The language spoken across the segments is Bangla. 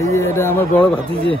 এই যে এটা আমার বড় ভাতিজি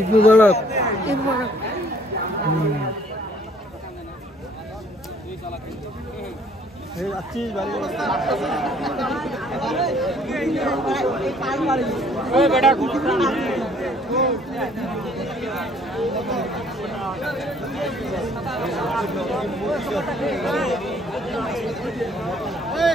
ঈদ মুবারক। ঈদ মুবারক।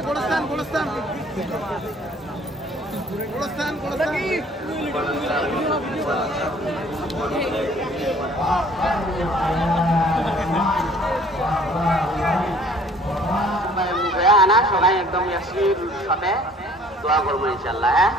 গোলস্তান গোলস্তান গোলস্তান গোলস্তান আনা সবাই একদম ইয়াসির সাথে দোয়া করবো ইনশাআল্লাহ। হ্যাঁ,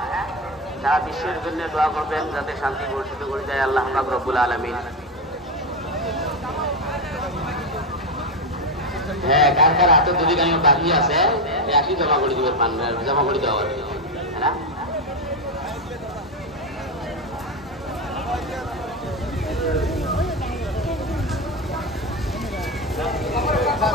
সারা বিশ্বের জন্য দোয়া করবেন যাতে শান্তি বর্ষিত করে যায় আল্লাহ পাক রব্বুল আলামিন। হ্যাঁ, কার কার হাতে যদি গাড়ি বাকি আছে আসি জমা করে দিবে, জমা করে দেওয়া হবে, হ্যাঁ না?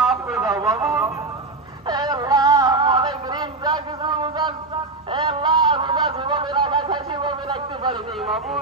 মাফ করে দাও বাবু। রাখতে পারিনি বাবু।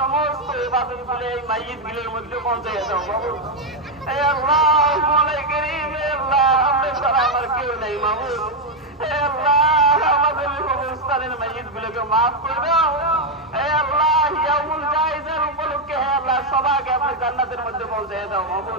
সমস্ত ইবাদত গুলো এই মাইয়িত গুলোর মধ্যে পৌঁছাইয়া দাও বাবু। আমার কেউ নেই বাবু। আমাদের কবরস্থানের মাইয়িত গুলোকে মাফ করে দাও। উপলক্ষে হে আল্লাহ সবাইকে আপনি জান্নাতের মধ্যে পৌঁছাইয়া দাও বাবু।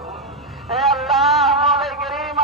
হে আল্লাহ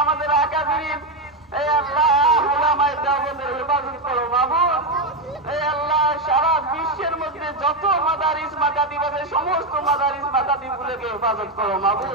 আমাদের আকাবিরিন হেফাজত করো বাবু। সারা বিশ্বের মধ্যে যত মাদারিস মাকাতিব আছে সমস্ত মাদারিস মাকাতিব গুলোকে হেফাজত করো বাবু।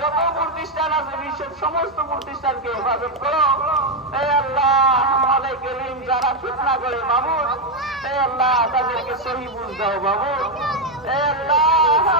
যত প্রতিষ্ঠান আছে বিশ্বের সমস্ত প্রতিষ্ঠানকে হেফাজত করো। যারা ফিতনা করে বাবু তাদেরকে সহি বুঝ দাও বাবু।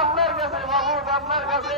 আপনার কাছে বাবু, আপনার কাছে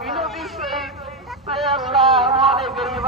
বিনোদী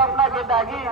আপনাকে ডাকি।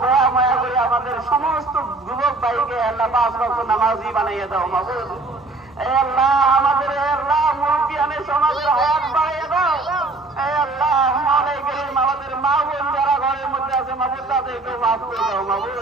দয়া মায়া করে আমাদের সমস্ত যুবক ভাইকে আল্লাহ 5 ওয়াক্ত নামাজি বানাইয়া দাও মাবুদ। আমাদের মুরব্বিয়ানে সমাজের হায়াত বাড়াইয়া দাও। আমাদের মা বোন যারা ঘরের মধ্যে আছে মাবুদ তাদেরকে মাফ করে দাও মাবুদ।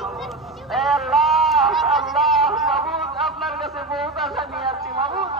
মাবুদ আপনার কাছে বহুত আশা নিয়ে আসছি মাবুদ।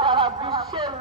সারা বিশ্বের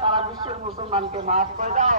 সারা বিশ্বের মুসলমানকে মাফ করে দাও।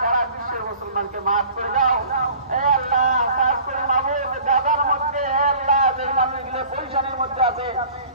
সারা বিশ্বের মুসলমানকে মাফ করে দাও। খাস করে মাবুদ দাদার মধ্যে যে মানুষগুলো পরিশানের মধ্যে আছে,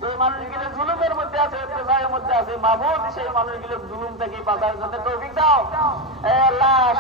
যে মানুষগুলো জুলুমের মধ্যে আছে, অত্যাচারের মধ্যে আছে মাবুদ সেই মানুষগুলো জুলুম থেকে বাঁচার জন্য তৌফিক দাও।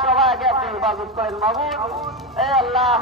সবাইকে আপনি হেফাজত করেন মাবুদ।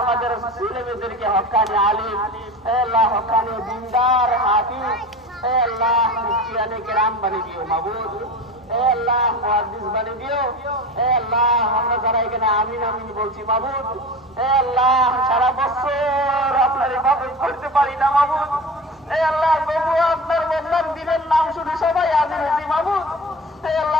আমাদের ছেলে মেয়েদেরকে হক্কানি আলিম, হক্কানি দিনদার হাকিম, মুফতিয়ানে কেরাম বানিয়ে দিও মাবুদ। মুহাদ্দিস বানিয়ে দিও। আমরা যারা এখানে আমিন আমিন বলছি মাবুদ, সারা বছর আপনার ইবাদত করতে পারি না মাবুদ। তবু আপনার বদলার দিনের নাম শুনে সবাই আমিন হয়েছি মাবুদ।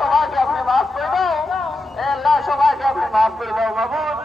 সবাইকে আপনি মাফ করে দাও। সবাইকে আপনি মাফ করে দাও মাবুদ।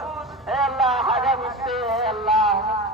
আগামীতে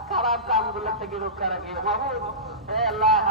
খারাপ কামগুলো থেকে রক্ষা রাখিও মাবুদ।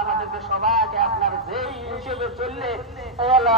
আমাদেরকে সবাইকে আপনার যেই হিসেবে চললে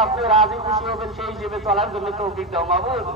আপনি রাজি খুশি হবেন সেই হিসেবে চলার জন্য তৌফিক দাও মাবুদ।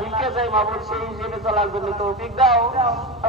ভিক্ষে চাই মাবুদ সেই হিসেবে চলার জন্য তৌফিক দাও।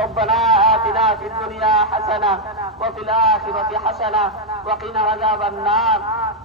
রব্বানা আতিনা ফিদ দুনিয়া হাসানা ওয়া ফিল আখিরাতি হাসানা ওয়া কিনা আযাবান নার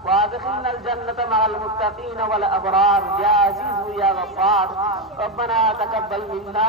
ওয়া আদখিলনা আল জান্নাতা মা'আল মুত্তাকিন ওয়াল আবরার ইয়া আজিজ ইয়া গফফার। রব্বানা তাকাব্বাল মিন্না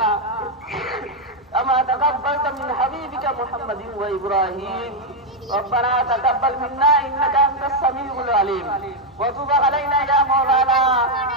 كما تقبلت من حبيبك محمد وإبراهيم. ربنا تقبل منا إنك أنت السميع العليم وتب علينا يا مولانا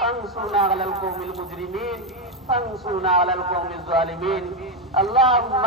فانصرنا على القوم المجرمين فانصرنا على القوم الظالمين. اللهم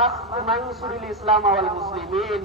انصر الإسلام والمسلمين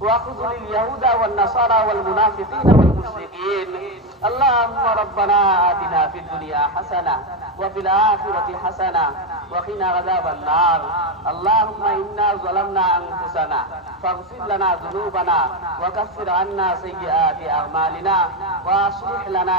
واخذل اليهود والنصارى والمنافقين والمشركين. اللهم ربنا آتنا في الدنيا حسنة وفي الآخرة حسنة وقنا عذاب النار. اللهم إنا ظلمنا أنفسنا فاغفر لنا ذنوبنا وكفر عنا سيئات أعمالنا وأصلح لنا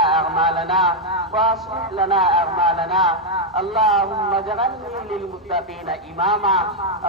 أعمالنا. اللهم اجعلني للمتقين إماما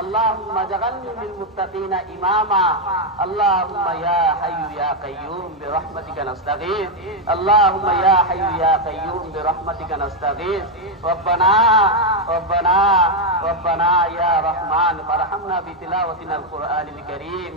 اللهم اجعلني للمتقين إماما اللهم يا حي يا قيوم برحمتك نستغيث اللهم يا حي يا قيوم برحمتك نستغيث ربنا ربنا ربنا يا رحمن فارحمنا بتلاوتنا القرآن الكريم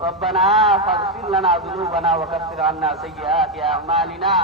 ربنا فاغفر لنا ذنوبنا وكفر عنا سيئات أعمالنا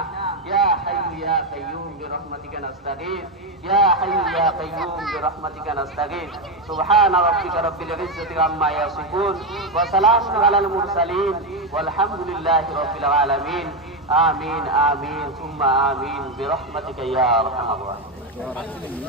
يا حي يا قيوم برحمتك نستغيث يا حي يا قيوم برحمتك نستغيث سبحان ربك رب العزة عما يصفون وسلام على المرسلين والحمد لله رب العالمين آمين آمين ثم آمين برحمتك يا أرحم الراحمين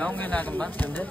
Ông nghe nào cầm bắn xem đấy.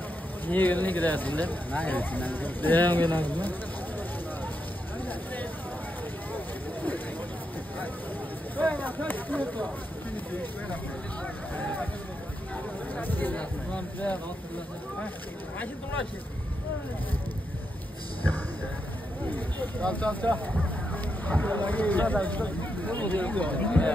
Như cái này cái xem đấy. Này là xin ăn. Để ông nghe nào cầm bắn.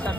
Chal.